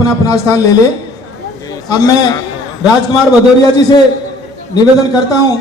अपना अपना स्थान ले ले। अब मैं राजकुमार भदौरिया जी से निवेदन करता हूं,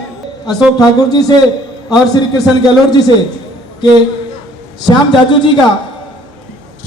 अशोक ठाकुर जी से और श्री कृष्ण गहलोत जी से कि श्याम जाजू जी का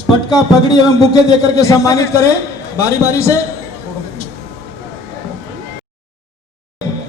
पटका, पगड़ी एवं बुके देकर के सम्मानित करें बारी बारी से।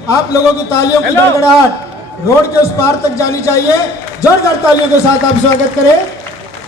आप लोगों की तालियों की गड़गड़ाहट रोड के उस पार तक जानी चाहिए। जोरदार तालियों के साथ आप स्वागत करें।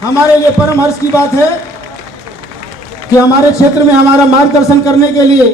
हमारे लिए परम हर्ष की बात है कि हमारे क्षेत्र में हमारा मार्गदर्शन करने के लिए,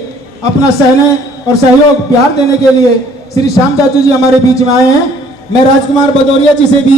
अपना सहने और सहयोग प्यार देने के लिए श्री श्याम जाजू जी हमारे बीच में आए हैं। मैं राजकुमार भदौरिया जी से भी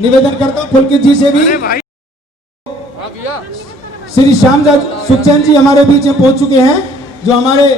निवेदन करता हूँ, पुलकित जी से भी। श्री श्याम जाजू सुखचैन जी हमारे बीच में पहुंच चुके हैं, जो हमारे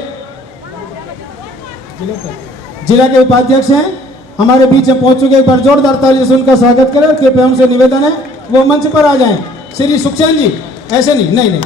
जिला के उपाध्यक्ष हैं, हमारे बीच में पहुंच चुके। एक बार जोरदार ताली से उनका स्वागत करें। कृपया हमसे निवेदन है वो मंच पर आ जाएं। श्री सुखचैन जी, ऐसे नहीं,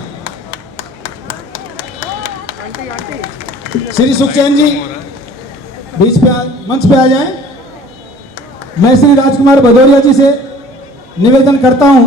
श्री सुखचैन जी बीच पे मंच पे आ जाएं। मैं श्री राजकुमार भदौरिया जी से निवेदन करता हूं,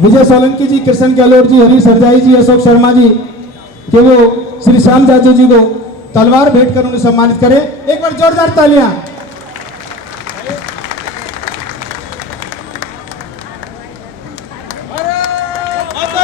विजय सोलंकी जी, कृष्ण गहलोत जी, हरीश हरजाई जी, अशोक शर्मा जी, कि वो श्री श्याम जाजू जी को तलवार भेंट कर उन्हें सम्मानित करें। एक बार जोरदार तालियां।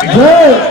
जय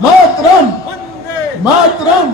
मातरम, मातरम,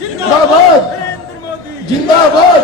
जिंदाबाद, जिंदाबाद,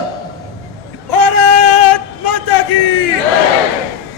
भारत माता की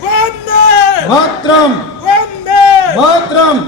वंदे मातरम, वंदे मातरम।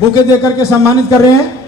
बुके देकर के सम्मानित कर रहे हैं।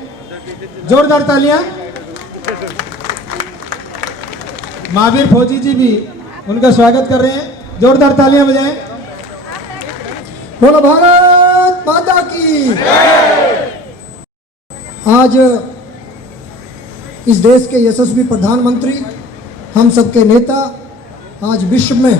जोरदार तालियां। महावीर फौजी जी भी उनका स्वागत कर रहे हैं। जोरदार तालियां बजाएं। बोलो भारत माता की। आज इस देश के यशस्वी प्रधानमंत्री, हम सबके नेता, आज विश्व में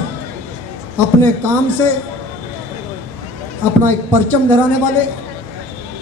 अपने काम से अपना एक परचम लहराने वाले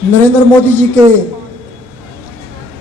नरेंद्र मोदी जी के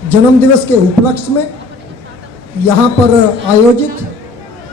जन्म दिवस के उपलक्ष्य में यहाँ पर आयोजित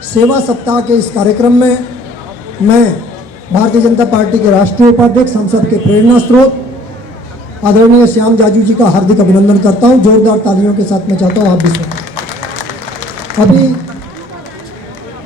सेवा सप्ताह के इस कार्यक्रम में मैं भारतीय जनता पार्टी के राष्ट्रीय उपाध्यक्ष, हम सब के प्रेरणा स्रोत आदरणीय श्याम जाजू जी का हार्दिक अभिनंदन करता हूँ। जोरदार तालियों के साथ मैं चाहता हूँ आप भी सुनें। अभी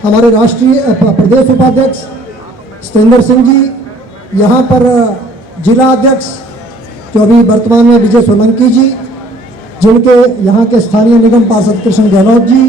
हमारे राष्ट्रीय प्रदेश उपाध्यक्ष सतेंद्र सिंह जी, यहाँ पर जिला अध्यक्ष जो अभी वर्तमान में विजय सोलंकी जी, जिनके यहाँ के स्थानीय निगम पार्षद कृष्ण गहलोत जी,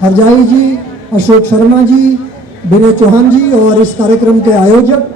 हरजाई जी, अशोक शर्मा जी, विनय चौहान जी, और इस कार्यक्रम के आयोजक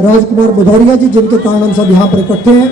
राजकुमार भदौरिया जी, जिनके कारण हम सब यहाँ पर इकट्ठे हैं।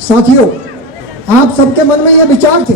साथियों, आप सबके मन में ये विचार थे,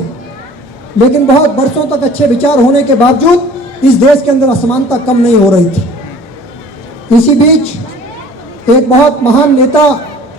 लेकिन बहुत वर्षों तक अच्छे विचार होने के बावजूद इस देश के अंदर असमानता कम नहीं हो रही थी। इसी बीच एक बहुत महान नेता,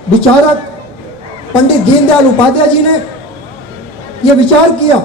विचारक पंडित दीनदयाल उपाध्याय जी ने यह विचार किया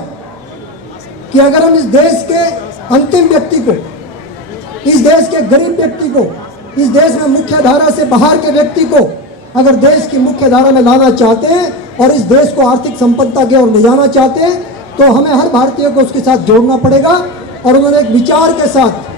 कि अगर हम इस देश के अंतिम व्यक्ति को, इस देश के गरीब व्यक्ति को, इस देश में मुख्य धारा से बाहर के व्यक्ति को अगर देश की मुख्य धारा में लाना चाहते हैं और इस देश को आर्थिक संपन्नता की ओर ले जाना चाहते हैं, तो हमें हर भारतीय को उसके साथ जोड़ना पड़ेगा। और उन्होंने एक विचार के साथ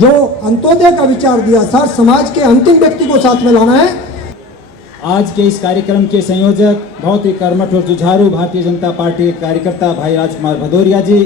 जो अंत्योदय का विचार दिया, सर समाज के अंतिम व्यक्ति को साथ में लाना है। आज के इस कार्यक्रम के संयोजक, बहुत ही कर्मठ और जुझारू भारतीय जनता पार्टी के कार्यकर्ता भाई राजकुमार भदौरिया जी,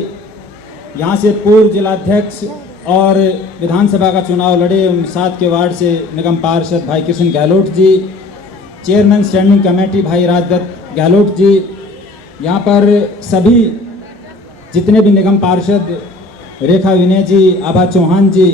यहाँ से पूर्व जिलाध्यक्ष और विधानसभा का चुनाव लड़े 7 के वार्ड से निगम पार्षद भाई Krishna Gehlot ji, chairman standing committee भाई राजदत्त गहलोत जी, यहाँ पर सभी जितने भी निगम पार्षद, रेखा विनय जी, आभा चौहान जी,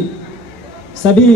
सभी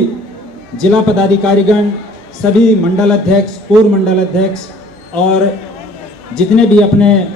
जिला पदाधिकारीगण, सभी मंडल अध्यक्ष, पूर्व मंडल अध्यक्ष और जितने भी अपने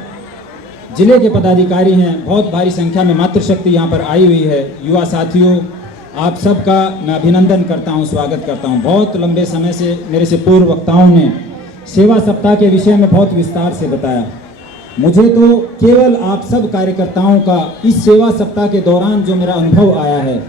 जिले के पदाधिकारी हैं, बहुत भारी संख्या में मातृशक्ति यहाँ पर आई हुई है। युवा साथियों, आप सबका मैं अभिनंदन करता हूँ, स्वागत करता हूँ। बहुत लंबे समय से मेरे से पूर्व वक्ताओं ने सेवा सप्ताह के विषय में बहुत विस्तार से बताया। मुझे तो केवल आप सब कार्यकर्ताओं का इस सेवा सप्ताह के दौरान जो मेरा अनुभव आया है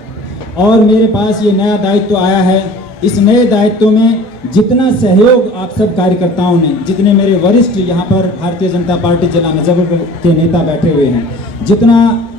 और मेरे पास ये नया दायित्व आया है, इस नए दायित्व में जितना सहयोग आप सब कार्यकर्ताओं ने, जितने मेरे वरिष्ठ यहाँ पर भारतीय जनता पार्टी जिला नजफगढ़ के नेता बैठे हुए हैं, जितना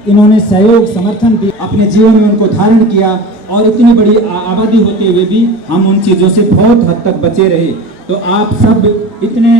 इन्होंने सहयोग समर्थन दिया, अपने जीवन में उनको धारण किया, और इतनी बड़ी आबादी होते हुए भी हम उन चीज़ों से बहुत हद तक बचे रहे। तो आप सब इतने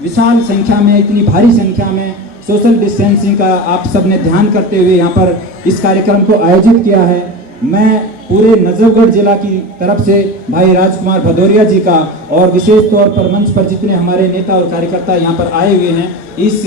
विशाल संख्या में, इतनी भारी संख्या में सोशल डिस्टेंसिंग का आप सब ने ध्यान करते हुए यहाँ पर इस कार्यक्रम को आयोजित किया है। मैं पूरे नजफगढ़ जिला की तरफ से भाई राजकुमार भदौरिया जी का और विशेष तौर पर मंच पर जितने हमारे नेता और कार्यकर्ता यहाँ पर आए हुए हैं, इस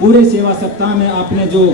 पूरे सेवा सप्ताह में आपने जो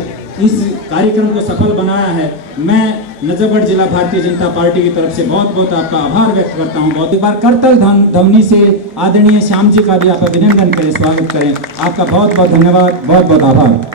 इस कार्यक्रम को सफल बनाया है, मैं नजफगढ़ जिला भारतीय जनता पार्टी की तरफ से बहुत बहुत आपका आभार व्यक्त करता हूँ। बहुत एक बार करतल ध्वनि से आदरणीय श्याम जी का भी आप अभिनंदन करें, स्वागत करें। आपका बहुत बहुत धन्यवाद, बहुत बहुत आभार।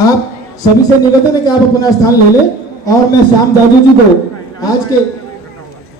आप सभी से निवेदन है कि आप अपना स्थान ले लें और मैं श्याम जाजू जी को आज के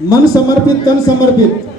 मन समर्पित, तन समर्पित,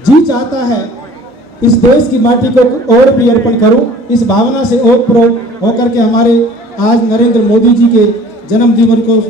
जी चाहता है इस देश की माटी को और भी अर्पण करूं, इस भावना से ओतप्रोत होकर के हमारे आज नरेंद्र मोदी जी के जन्मदिन को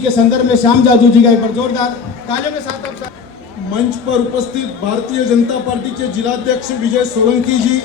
के संदर्भ में श्याम जाजू जी का एक बार जोरदार तालियों के साथ आप मंच पर उपस्थित भारतीय जनता पार्टी के जिलाध्यक्ष विजय सोलंकी जी,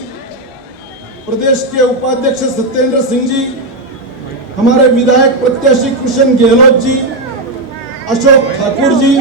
प्रदेश के उपाध्यक्ष सत्येंद्र सिंह जी, हमारे विधायक प्रत्याशी कृष्ण गहलोत जी, अशोक ठाकुर जी,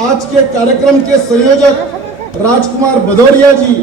आज के कार्यक्रम के संयोजक राजकुमार भदौरिया जी,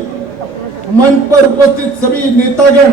मंच पर उपस्थित सभी नेतागण,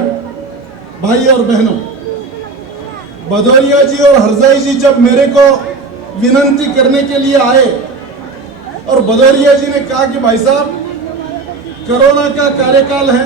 भाई और बहनों, भदौरिया जी और हरजाई जी जब मेरे को विनंती करने के लिए आए और भदौरिया जी ने कहा कि भाई साहब कोरोना का कार्यकाल है,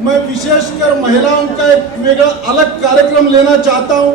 मैं विशेषकर महिलाओं का एक वेगड़ा अलग कार्यक्रम लेना चाहता हूं,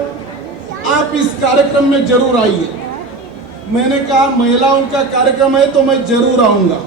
आप इस कार्यक्रम में जरूर आइए। मैंने कहा महिलाओं का कार्यक्रम है तो मैं जरूर आऊंगा।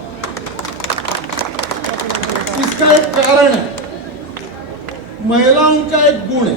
इसका एक कारण है, महिलाओं का एक गुण है,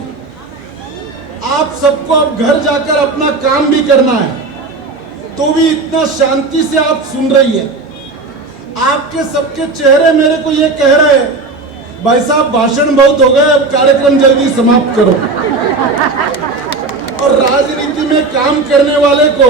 आप सबको अब घर जाकर अपना काम भी करना है, तो भी इतना शांति से आप सुन रही है। आपके सबके चेहरे मेरे को ये कह रहे हैं, भाई साहब भाषण बहुत हो गए, अब कार्यक्रम जल्दी समाप्त करो। और राजनीति में काम करने वाले को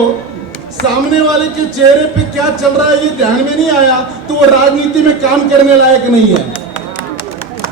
सामने वाले के चेहरे पे क्या चल रहा है ये ध्यान में नहीं आया तो वो राजनीति में काम करने लायक नहीं है।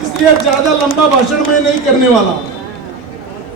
इसलिए ज्यादा लंबा भाषण मैं नहीं करने वाला।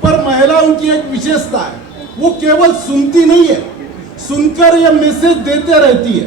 पर महिलाओं की एक विशेषता है, वो केवल सुनती नहीं है, सुनकर ये मैसेज देते रहती है।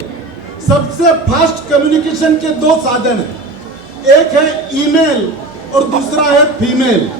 सबसे फास्ट कम्युनिकेशन के दो साधन है, एक है ईमेल और दूसरा है फीमेल।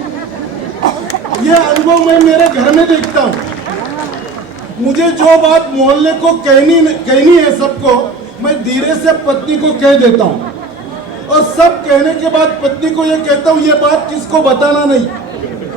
ये अनुभव मैं मेरे घर में देखता हूँ। मुझे जो बात मोहल्ले को कहनी है सबको, मैं धीरे से पत्नी को कह देता हूँ और सब कहने के बाद पत्नी को ये कहता हूँ ये बात किसको बताना नहीं।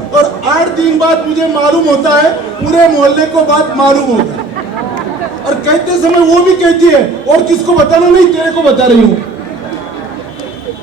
और 8 दिन बाद मुझे मालूम होता है, पूरे मोहल्ले को बात मालूम होगा और कहते समय वो भी कहती है और किसको बताना नहीं, तेरे को बता रही हूँ।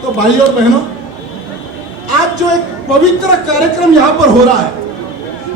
तो भाई और बहनों, आज जो एक पवित्र कार्यक्रम यहाँ पर हो रहा है,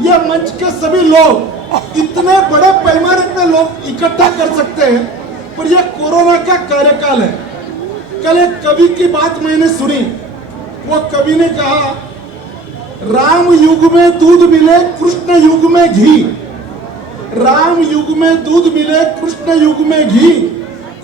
यह मंच के सभी लोग इतने बड़े पैमाने पे लोग इकट्ठा कर सकते हैं, पर यह कोरोना का कार्यकाल है। कल एक कवि की बात मैंने सुनी, वो कवि ने कहा, राम युग में दूध मिले कृष्ण युग में घी, राम युग में दूध मिले कृष्ण युग में घी,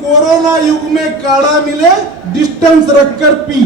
कोरोना युग में काढ़ा मिले डिस्टेंस रखकर पी।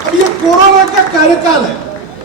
अब ये कोरोना का कार्यकाल है,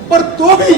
पर तो भी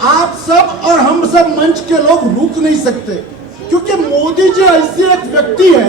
आप सब और हम सब मंच के लोग रुक नहीं सकते, क्योंकि मोदी जी ऐसे एक व्यक्ति है,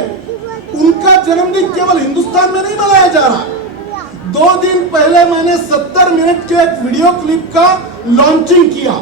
उनका जन्मदिन केवल हिंदुस्तान में नहीं मनाया जा रहा। 2 दिन पहले मैंने 70 मिनट के एक वीडियो क्लिप का लॉन्चिंग किया।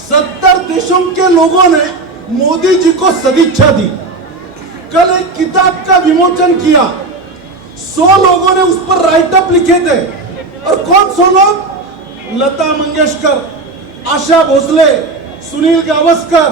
70 देशों के लोगों ने मोदी जी को सदिच्छा दी। कल एक किताब का विमोचन किया, 100 लोगों ने उस पर राइटअप लिखे थे। और कौन 100 लोग? लता मंगेशकर, आशा भोसले, सुनील गावस्कर,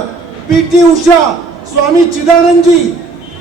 पीटी उषा, स्वामी चिदानंद जी,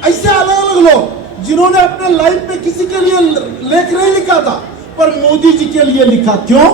ऐसे अलग अलग लोग जिन्होंने अपने लाइफ में किसी के लिए लेख नहीं लिखा था, पर मोदी जी के लिए लिखा। क्यों?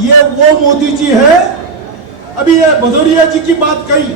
ये वो मोदी जी है। अभी ये भदौरिया जी की बात कही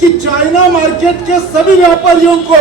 कि चाइना मार्केट के सभी व्यापारियों को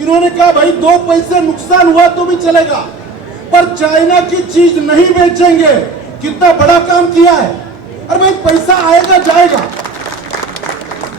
इन्होंने कहा, भाई 2 पैसे नुकसान हुआ तो भी चलेगा, पर चाइना की चीज नहीं बेचेंगे। कितना बड़ा काम किया है। अरे भाई पैसा आएगा जाएगा।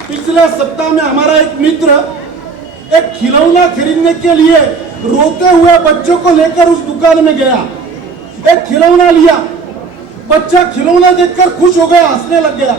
पिछले सप्ताह में हमारा एक मित्र एक खिलौना खरीदने के लिए रोते हुए बच्चों को लेकर उस दुकान में गया। एक खिलौना लिया, बच्चा खिलौना देखकर खुश हो गया, हंसने लग गया।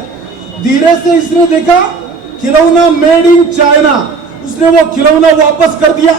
धीरे से इसने देखा खिलौना मेड इन चाइना, उसने वो खिलौना वापस कर दिया।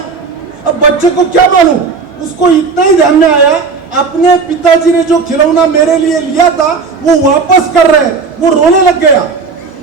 अब बच्चे को क्या मालूम, उसको इतना ही ध्यान में आया अपने पिताजी ने जो खिलौना मेरे लिए लिया था वो वापस कर रहे हैं, वो रोने लग गया।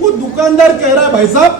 वो दुकानदार कह रहा है भाई साहब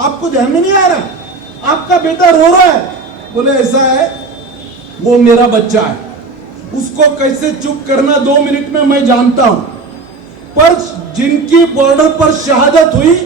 आपको ध्यान में नहीं आ रहा, आपका बेटा रो रहा है। बोले ऐसा है, वो मेरा बच्चा है, उसको कैसे चुप करना 2 मिनट में मैं जानता हूं, पर जिनकी बॉर्डर पर शहादत हुई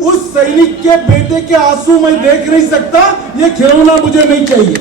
उस सैनिक के बेटे के आंसू मैं देख नहीं सकता, ये खिलौना मुझे नहीं चाहिए।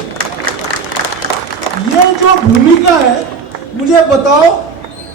ये जो भूमिका है, मुझे बताओ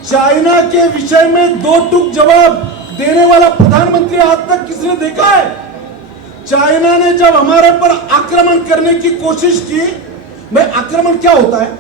चाइना के विषय में 2 टूक जवाब देने वाला प्रधानमंत्री आज तक किसने देखा है? चाइना ने जब हमारे पर आक्रमण करने की कोशिश की, भाई आक्रमण क्या होता है,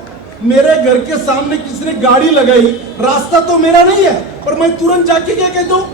मेरे घर के सामने किसी ने गाड़ी लगाई, रास्ता तो मेरा नहीं है, पर मैं तुरंत जाके क्या कहता हूं,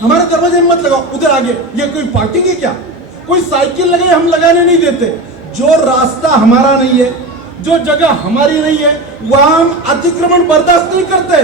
हमारे दरवाजे में मत लगाओ, उधर आगे, ये कोई पार्किंग है क्या? कोई साइकिल लगाई हम लगाने नहीं देते। जो रास्ता हमारा नहीं है, जो जगह हमारी नहीं है, वहां हम अतिक्रमण बर्दाश्त नहीं करते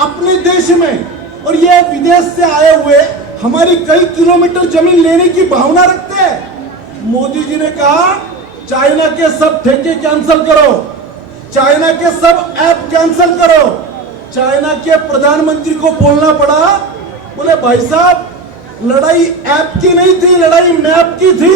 अपने देश में। और ये विदेश से आए हुए हमारी कई किलोमीटर जमीन लेने की भावना रखते हैं। मोदी जी ने कहा चाइना के सब ठेके कैंसिल करो, चाइना के सब ऐप कैंसिल करो। चाइना के प्रधानमंत्री को बोलना पड़ा, बोले भाई साहब लड़ाई ऐप की नहीं थी, लड़ाई मैप की थी,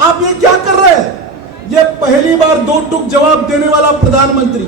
आप ये क्या कर रहे हैं? ये पहली बार 2 टूक जवाब देने वाला प्रधानमंत्री,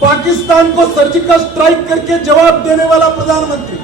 पाकिस्तान को सर्जिकल स्ट्राइक करके जवाब देने वाला प्रधानमंत्री,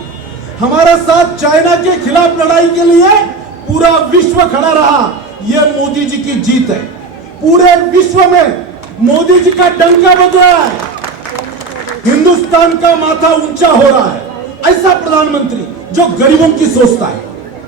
हमारे साथ चाइना के खिलाफ लड़ाई के लिए पूरा विश्व खड़ा रहा। यह मोदी जी की जीत है। पूरे विश्व में मोदी जी का डंका बज रहा है, हिंदुस्तान का माथा ऊंचा हो रहा है। ऐसा प्रधानमंत्री जो गरीबों की सोचता है।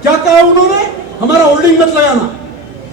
क्या कहा उन्होंने? हमारा होल्डिंग मत लगाना,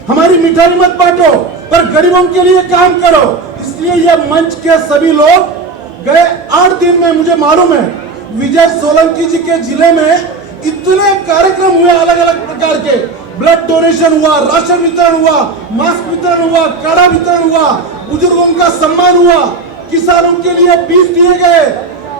हमारी मिठाई मत बांटो, पर गरीबों के लिए काम करो। इसलिए ये मंच के सभी लोग गए 8 दिन में, मुझे मालूम है विजय सोलंकी जी के जिले में इतने कार्यक्रम हुए अलग अलग प्रकार के, ब्लड डोनेशन हुआ, राशन वितरण हुआ, मास्क वितरण हुआ, काढ़ा वितरण हुआ, बुजुर्गों का सम्मान हुआ, किसानों के लिए बीज दिए गए,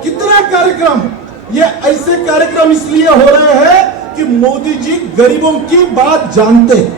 कितना कार्यक्रम। ये ऐसे कार्यक्रम इसलिए हो रहे हैं कि मोदी जी गरीबों की बात जानते हैं,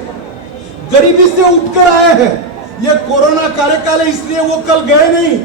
गरीबी से उठकर आए हैं। ये कोरोना कार्यकाल है इसलिए वो कल गए नहीं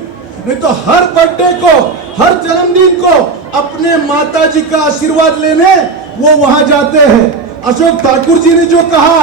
तो हर बर्थडे को, हर जन्मदिन को अपने माता जी का आशीर्वाद लेने वो वहां जाते हैं। अशोक ठाकुर जी ने जो कहा,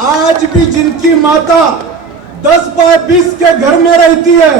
आज भी जिनकी माता 10 बाय 20 के घर में रहती है,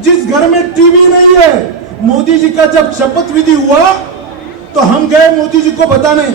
जिस घर में टीवी नहीं है, मोदी जी का जब शपथ विधि हुआ तो हम गए मोदी जी को बताने,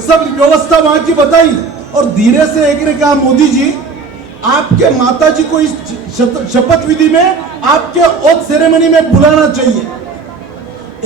सब व्यवस्था वहां की बताई और धीरे से एक ने कहा मोदी जी आपके माता जी को इस शपथ विधि में, आपके ओथ सेरेमनी में बुलाना चाहिए।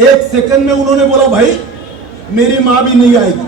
1 सेकंड में उन्होंने बोला भाई मेरी मां भी नहीं आएगी,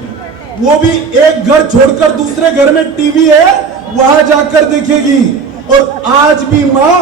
वो भी एक घर छोड़कर दूसरे घर में टीवी है वहां जाकर देखेगी। और आज भी मां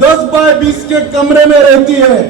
10 बाय 20 के कमरे में रहती है,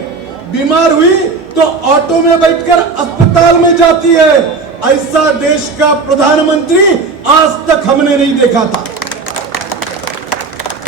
बीमार हुई तो ऑटो में बैठकर अस्पताल में जाती है। ऐसा देश का प्रधानमंत्री आज तक हमने नहीं देखा था।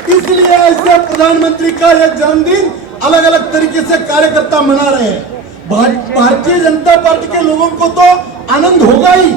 इसलिए ऐसे प्रधानमंत्री का यह जन्मदिन अलग अलग तरीके से कार्यकर्ता मना रहे हैं। भारतीय जनता पार्टी के लोगों को तो आनंद होगा ही,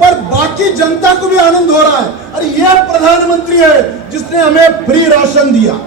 पर बाकी जनता को भी आनंद हो रहा है। और यह प्रधानमंत्री है जिसने हमें फ्री राशन दिया,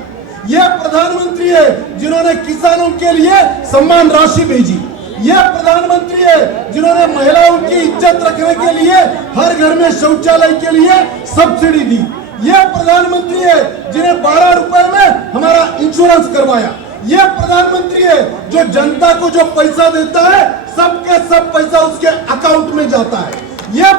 यह प्रधानमंत्री है जिन्होंने किसानों के लिए सम्मान राशि भेजी, यह प्रधानमंत्री है जिन्होंने महिलाओं की इज्जत रखने के लिए हर घर में शौचालय के लिए सब्सिडी दी, यह प्रधानमंत्री है जिन्हें 12 रुपए में हमारा इंश्योरेंस करवाया, यह प्रधानमंत्री है जो जनता को जो पैसा देता है सबके सब पैसा उसके अकाउंट में जाता है, यह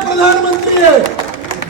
प्रधानमंत्री है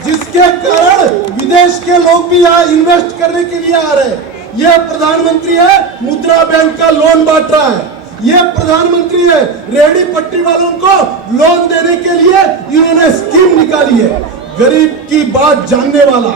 जिसके कारण विदेश के लोग भी यहाँ इन्वेस्ट करने के लिए आ रहे हैं, यह प्रधानमंत्री है मुद्रा बैंक का लोन बांट रहा है, यह प्रधानमंत्री है रेहड़ी पट्टी वालों को लोन देने के लिए इन्होंने स्कीम निकाली है। गरीब की बात जानने वाला,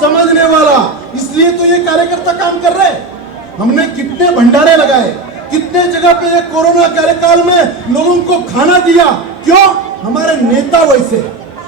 समझने वाला, इसलिए तो ये कार्यकर्ता काम कर रहे हैं। हमने कितने भंडारे लगाए, कितने जगह पे कोरोना कार्यकाल में लोगों को खाना दिया, क्यों? हमारे नेता वैसे,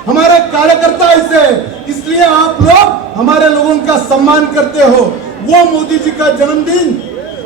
हमारे कार्यकर्ता ऐसे, इसलिए आप लोग हमारे लोगों का सम्मान करते हो। वो मोदी जी का जन्मदिन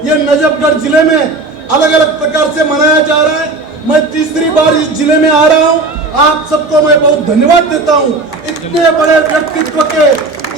ये नजफगढ़ जिले में अलग अलग प्रकार से मनाया जा रहा है। मैं तीसरी बार इस जिले में आ रहा हूं। आप सबको मैं बहुत धन्यवाद देता हूं इतने बड़े व्यक्तित्व के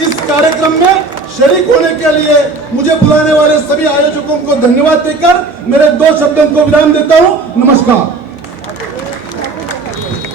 इस कार्यक्रम में शरीक होने के लिए मुझे बुलाने वाले सभी आयोजकों को धन्यवाद देकर मेरे 2 शब्दों को विराम देता हूं। नमस्कार।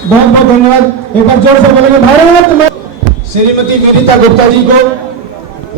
बहुत बहुत धन्यवाद। एक बार जोर से बोलेंगे भारत माता। श्रीमती विनीता गुप्ता जी को,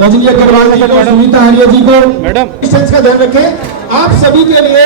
रजनी अग्रवाल जी को, सुनीता हरिया जी को, मैडम डिस्टेंस का ध्यान रखें। आप सभी के लिए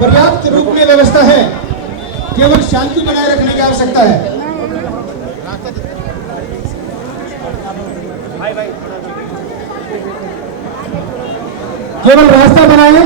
पर्याप्त रूप में व्यवस्था है, केवल शांति बनाए रखने की आवश्यकता है। केवल रास्ता बनाए,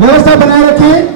व्यवस्था बनाए रखें।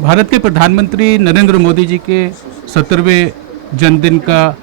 भारत के प्रधानमंत्री नरेंद्र मोदी जी के 70वें जन्मदिन का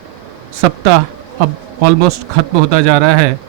सप्ताह अब ऑलमोस्ट खत्म होता जा रहा है,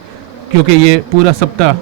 क्योंकि ये पूरा सप्ताह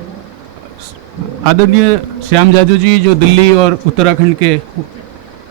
आदरणीय श्याम जाजू जी जो दिल्ली और उत्तराखंड के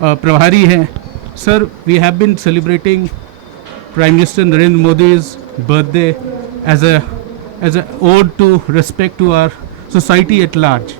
प्रभारी हैं, sir, we have been celebrating prime minister Narendra Modi's birthday as a ode to respect to our society at large.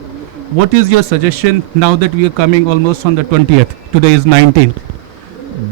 What is your suggestion now that we are coming almost on the 20th? Today is 19th.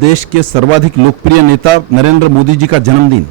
देश के सर्वाधिक लोकप्रिय नेता नरेंद्र मोदी जी का जन्मदिन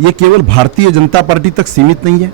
ये केवल Bharatiya Janata party तक सीमित नहीं है,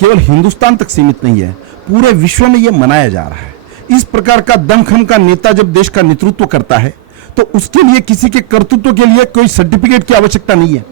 केवल हिंदुस्तान तक सीमित नहीं है, पूरे विश्व में ये मनाया जा रहा है। इस प्रकार का दमखम का नेता जब देश का नेतृत्व करता है तो उसके लिए किसी के कर्तृत्व के लिए कोई सर्टिफिकेट की आवश्यकता नहीं है।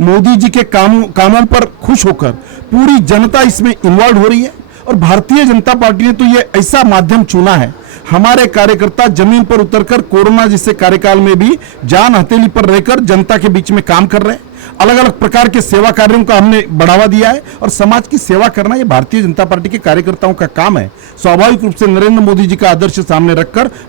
मोदी जी के कामों पर खुश होकर पूरी जनता इसमें इन्वॉल्व हो रही है और भारतीय जनता पार्टी ने तो ये ऐसा माध्यम चुना है। हमारे कार्यकर्ता जमीन पर उतरकर कोरोना जैसे कार्यकाल में भी जान हथेली पर रहकर जनता के बीच में काम कर रहे हैं। अलग अलग प्रकार के सेवा कार्यों का हमने बढ़ावा दिया है और समाज की सेवा करना ये भारतीय जनता पार्टी के कार्यकर्ताओं का काम है। स्वाभाविक रूप से नरेंद्र मोदी जी का आदर्श सामने रखकर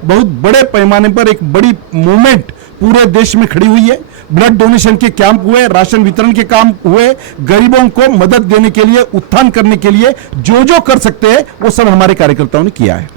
बहुत बड़े पैमाने पर एक बड़ी मूवमेंट पूरे देश में खड़ी हुई है। ब्लड डोनेशन के कैंप हुए, राशन वितरण के काम हुए, गरीबों को मदद देने के लिए, उत्थान करने के लिए जो जो कर सकते हैं वो सब हमारे कार्यकर्ताओं ने किया है।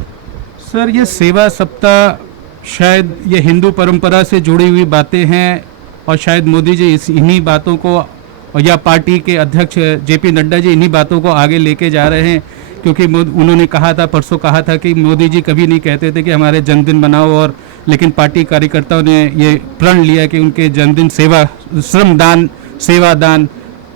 सर, ये सेवा सप्ताह शायद ये हिंदू परंपरा से जुड़ी हुई बातें हैं और शायद मोदी जी इन्हीं बातों को या पार्टी के अध्यक्ष जेपी नड्डा जी इन्हीं बातों को आगे लेके जा रहे हैं, क्योंकि उन्होंने कहा था, परसों कहा था कि मोदी जी कभी नहीं कहते थे कि हमारे जन्मदिन मनाओ, और लेकिन पार्टी कार्यकर्ताओं ने ये प्रण लिया कि उनके जन्मदिन सेवा, श्रमदान, सेवादान,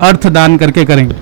अर्थदान करके करेंगे।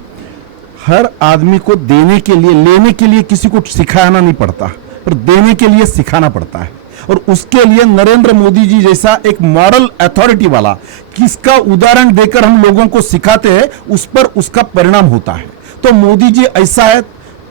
हर आदमी को देने के लिए, लेने के लिए किसी को सिखाना नहीं पड़ता, पर देने के लिए सिखाना पड़ता है। और उसके लिए नरेंद्र मोदी जी जैसा एक मॉरल अथॉरिटी वाला किसका उदाहरण देकर हम लोगों को सिखाते हैं, उस पर उसका परिणाम होता है। तो मोदी जी ऐसा है,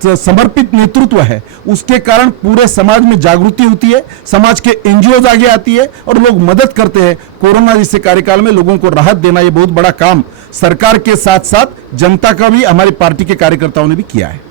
समर्पित नेतृत्व है, उसके कारण पूरे समाज में जागृति होती है, समाज के एनजीओ आगे आती है और लोग मदद करते हैं। कोरोना जैसे कार्यकाल में लोगों को राहत देना ये बहुत बड़ा काम सरकार के साथ साथ जनता का भी, हमारी पार्टी के कार्यकर्ताओं ने भी किया है।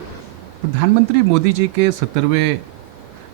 प्रधानमंत्री मोदी जी के 70वें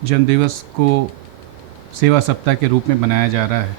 जन्मदिवस को सेवा सप्ताह के रूप में मनाया जा रहा है।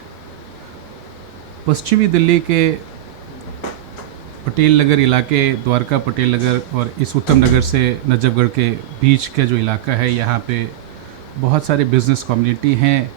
पश्चिमी दिल्ली के पटेल नगर इलाके, द्वारका पटेल नगर और इस उत्तम नगर से नजफगढ़ के बीच का जो इलाका है, यहाँ पे बहुत सारे बिजनेस कम्युनिटी हैं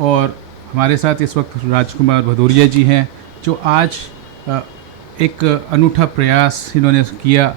और हमारे साथ इस वक्त राजकुमार भदौरिया जी हैं, जो आज एक अनूठा प्रयास इन्होंने किया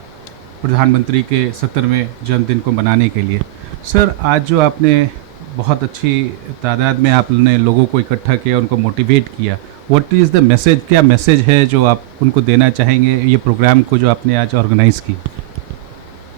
प्रधानमंत्री के 70वें जन्मदिन को मनाने के लिए। सर, आज जो आपने बहुत अच्छी तादाद में आपने लोगों को इकट्ठा किया, उनको मोटिवेट किया, व्हाट इज़ द मैसेज, क्या मैसेज है जो आप उनको देना चाहेंगे ये प्रोग्राम को जो आपने आज ऑर्गेनाइज़ की?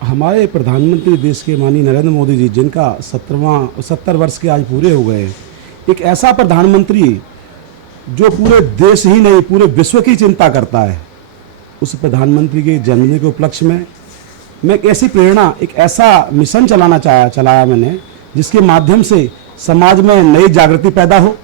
हमारे प्रधानमंत्री देश के माननीय नरेंद्र मोदी जी, जिनका 70 वर्ष के आज पूरे हो गए, एक ऐसा प्रधानमंत्री जो पूरे देश ही नहीं पूरे विश्व की चिंता करता है, उस प्रधानमंत्री के जन्मदिन के उपलक्ष्य में मैं एक ऐसी प्रेरणा, एक ऐसा मिशन चलाया मैंने, जिसके माध्यम से समाज में नई जागृति पैदा हो,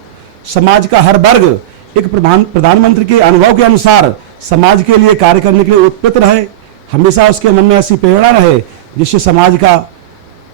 समाज का हर वर्ग एक प्रधानमंत्री के अनुभव के अनुसार समाज के लिए कार्य करने के लिए उत्प्रेरित रहे, हमेशा उसके मन में ऐसी प्रेरणा रहे जिससे समाज का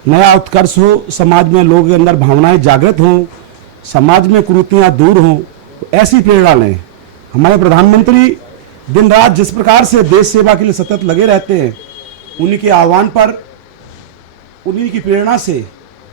नया उत्कर्ष हो, समाज में लोगों के अंदर भावनाएं जागृत हों, समाज में कुरीतियां दूर हों। ऐसी प्रेरणा लें। हमारे प्रधानमंत्री दिन रात जिस प्रकार से देश सेवा के लिए सतत लगे रहते हैं, उन्हीं के आह्वान पर, उन्हीं की प्रेरणा से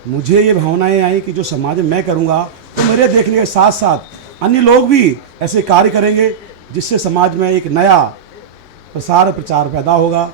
मुझे ये भावनाएं आई कि जो समाज में मैं करूँगा तो मेरे देखने के साथ साथ अन्य लोग भी ऐसे कार्य करेंगे, जिससे समाज में एक नया प्रसार प्रचार पैदा होगा,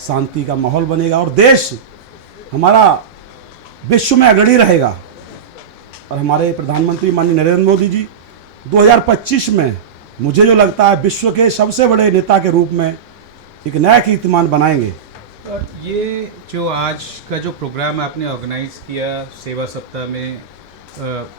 शांति का माहौल बनेगा और देश हमारा विश्व में अग्रणी रहेगा। और हमारे प्रधानमंत्री माननीय नरेंद्र मोदी जी 2025 में मुझे जो लगता है विश्व के सबसे बड़े नेता के रूप में एक नया कीर्तिमान बनाएंगे। और ये जो आज का जो प्रोग्राम आपने ऑर्गेनाइज किया सेवा सप्ताह में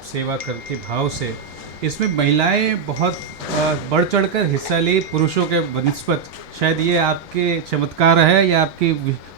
सेवा करके भाव से, इसमें महिलाएं बहुत बढ़ चढ़कर हिस्सा ली पुरुषों के बनिस्बत। शायद ये आपके चमत्कार है या आपकी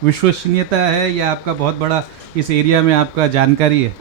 विश्वसनीयता है या आपका बहुत बड़ा इस एरिया में आपका जानकारी है?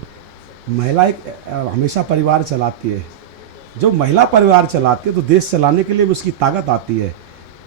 महिला एक हमेशा परिवार चलाती है। जो महिला परिवार चलाती है तो देश चलाने के लिए भी उसकी ताकत आती है।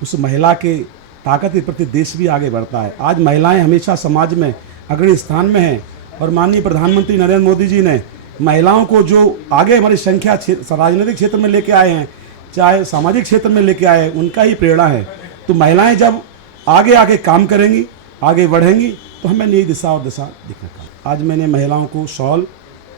उस महिला के ताकत के प्रति देश भी आगे बढ़ता है। आज महिलाएं हमेशा समाज में अग्रणी स्थान में हैं और माननीय प्रधानमंत्री नरेंद्र मोदी जी ने महिलाओं को जो आगे हमारी संख्या राजनीतिक क्षेत्र में लेके आए हैं, चाहे सामाजिक क्षेत्र में लेके आए हैं, उनका ही प्रेरणा है। तो महिलाएं जब आगे आगे काम करेंगी, आगे बढ़ेंगी, तो हमें नई दिशा और दिशा दिखने का। आज मैंने महिलाओं को शॉल,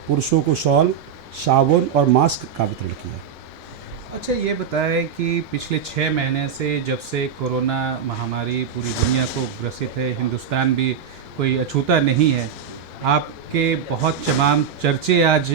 पुरुषों को शॉल, साबुन और मास्क का वितरण किया। अच्छा, ये बताएं कि पिछले 6 महीने से जब से कोरोना महामारी पूरी दुनिया को ग्रसित है, हिंदुस्तान भी कोई अछूता नहीं है, आपके बहुत तमाम चर्चे आज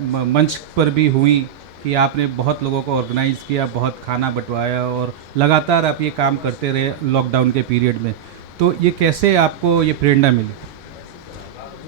मंच पर भी हुई कि आपने बहुत लोगों को ऑर्गेनाइज़ किया, बहुत खाना बंटवाया और लगातार आप ये काम करते रहे लॉकडाउन के पीरियड में। तो ये कैसे आपको ये प्रेरणा मिली?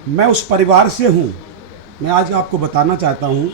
मैं उस परिवार से हूँ। मैं आज आपको बताना चाहता हूँ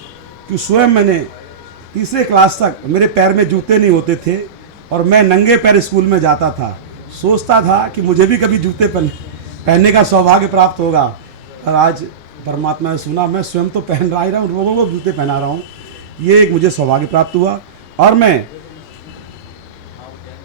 कि स्वयं मैंने तीसरे क्लास तक मेरे पैर में जूते नहीं होते थे और मैं नंगे पैर स्कूल में जाता था। सोचता था कि मुझे भी कभी जूते पहनने का सौभाग्य प्राप्त होगा, और आज परमात्मा ने सुना, मैं स्वयं तो पहन रहा हूँ, लोगों को जूते पहना रहा हूँ। ये एक मुझे सौभाग्य प्राप्त हुआ। और मैं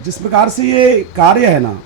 जिस प्रकार से ये कार्य है ना,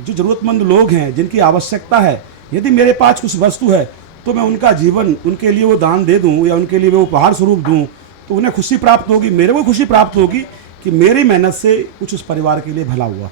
जो ज़रूरतमंद लोग हैं जिनकी आवश्यकता है, यदि मेरे पास कुछ वस्तु है तो मैं उनका जीवन उनके लिए वो दान दे दूं या उनके लिए वो उपहार स्वरूप दूं, तो उन्हें खुशी प्राप्त होगी, मेरे को खुशी प्राप्त होगी कि मेरी मेहनत से कुछ उस परिवार के लिए भला हुआ।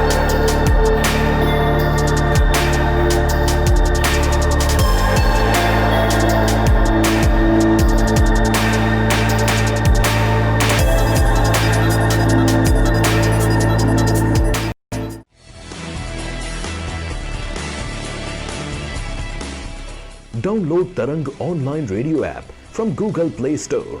Download Tarang online radio app from Google Play Store.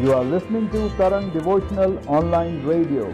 You are listening to Tarang Devotional Online Radio.